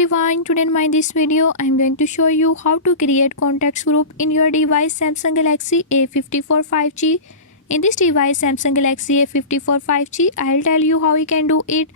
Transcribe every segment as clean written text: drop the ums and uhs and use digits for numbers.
everyone, today in this video I am going to show you how to create contacts group in your device Samsung Galaxy A54 5G. In this device Samsung Galaxy A54 5G, I'll tell you how you can do it.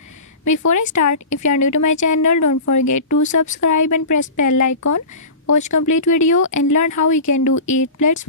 Before I start, if you are new to my channel, don't forget to subscribe and press bell icon. Watch complete video and learn how you can do it. Let's